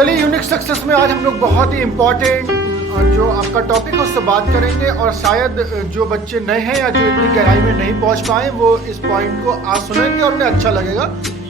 चलिए unique success में आज हम लोग बहुत ही इम्पोर्टेंट जो आपका टॉपिक है उससे बात करेंगे और शायद जो बच्चे नए हैं या जो इतनी गहराई में नहीं पहुंच पाए वो इस पॉइंट को आज सुनेंगे और उन्हें अच्छा लगेगा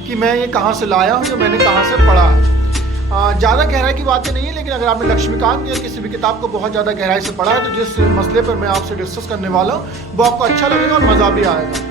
कि मैं ये कहाँ से लाया हूँ, जो मैंने कहाँ से पढ़ा है। ज़्यादा गहराई की बातें नहीं है, लेकिन अगर आपने लक्ष्मीकांत या किसी भी किताब को बहुत ज़्यादा गहराई से पढ़ा है तो जिस मसले पर मैं आपसे डिस्कस करने वाला हूँ वो आपको अच्छा लगेगा और मज़ा भी आएगा।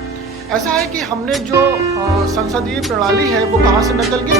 ऐसा है कि हमने जो संसदीय प्रणाली है वो कहाँ से नकल की?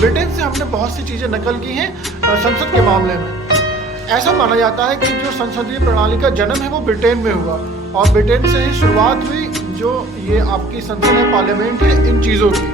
ब्रिटेन से हमने बहुत सी चीज़ें नकल की हैं संसद के मामले में। ऐसा माना जाता है कि जो संसदीय प्रणाली का जन्म है वो ब्रिटेन में हुआ और ब्रिटेन से ही शुरुआत हुई जो ये आपकी संसद है, पार्लियामेंट है, इन चीज़ों की।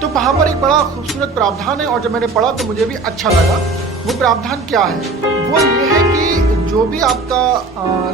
तो वहाँ पर एक बड़ा खूबसूरत प्रावधान है और जब मैंने पढ़ा तो मुझे भी अच्छा लगा। वो प्रावधान क्या है? वो ये है कि जो भी आपका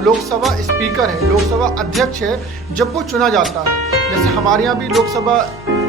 लोकसभा स्पीकर है, लोकसभा अध्यक्ष है, जब वो चुना जाता है, जैसे हमारे यहाँ भी लोकसभा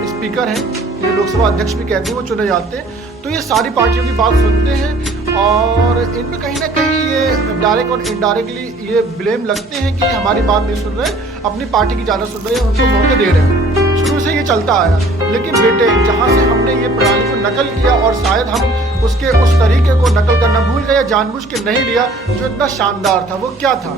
स्पीकर हैं, ये लोकसभा अध्यक्ष भी कहते हैं, वो चुने जाते हैं, तो ये सारी पार्टियों की बात सुनते हैं और इनमें कहीं ना कहीं ये डायरेक्ट और इनडायरेक्टली ये ब्लेम लगते हैं कि हमारी बात नहीं सुन रहे, अपनी पार्टी की ज़्यादा सुन रहे हैं, उनको मौके दे रहे हैं। शुरू से ये चलता आया, लेकिन ब्रिटेन जहाँ से हमने ये प्रणाली को नकल किया और शायद हम उसके उस तरीके को नकल करना भूल गए या जानबूझ के नहीं लिया जो इतना शानदार था। वो क्या था?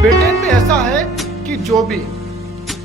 ब्रिटेन में ऐसा है कि जो भी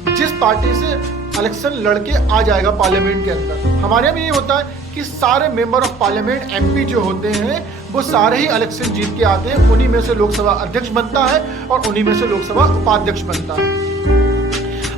जिस पार्टी से इलेक्शन लड़के आ जाएगा पार्लियामेंट के अंदर, हमारे यहाँ भी ये होता है कि सारे मेंबर ऑफ पार्लियामेंट एमपी जो होते हैं वो सारे ही इलेक्शन जीत के आते हैं, उन्हीं में से लोकसभा अध्यक्ष बनता है और उन्हीं में से लोकसभा उपाध्यक्ष बनता है।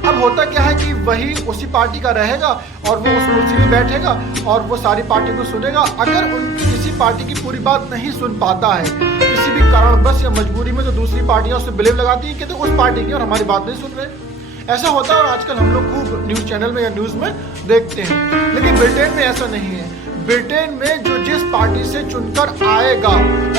अब होता क्या है कि वही उसी पार्टी का रहेगा और वो उस कुर्सी में बैठेगा और वो सारी पार्टी को सुनेगा। अगर किसी पार्टी की पूरी बात नहीं सुन पाता है किसी भी कारणवश या मजबूरी में, तो दूसरी पार्टियां उससे ब्लेम लगाती हैं कि तो उस पार्टी की और हमारी बात नहीं सुन रहे। ऐसा होता है और आजकल हम लोग खूब न्यूज़ चैनल में या न्यूज़ में देखते हैं। लेकिन ब्रिटेन में ऐसा नहीं है। ब्रिटेन में जो जिस पार्टी से चुनकर आएगा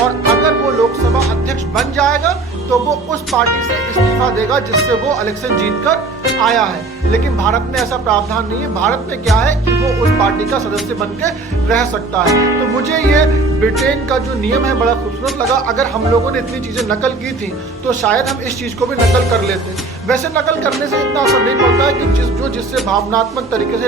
और अगर वो लोकसभा अध्यक्ष बन जाएगा तो वो उस पार्टी से इस्तीफा देगा जिससे वो इलेक्शन जीतकर आया है। लेकिन भारत में ऐसा प्रावधान नहीं है। भारत में क्या है कि वो उस पार्टी का सदस्य बनकर रह सकता है। तो मुझे ये ब्रिटेन का जो नियम है बड़ा खूबसूरत लगा। अगर हम लोगों ने इतनी चीज़ें नकल की थी तो शायद हम इस चीज़ को भी नकल कर लेते। वैसे नकल करने से इतना असर नहीं पड़ता है कि जिससे भावनात्मक तरीके से,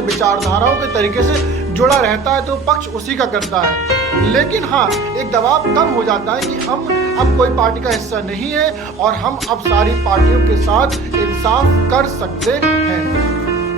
विचारधाराओं के तरीके से जुड़ा रहता है तो पक्ष उसी का करता है। लेकिन हाँ, एक दबाव कम हो जाता है कि हम अब कोई पार्टी का हिस्सा नहीं है और हम अब सारी पार्टियों के साथ इंसाफ कर सकते हैं।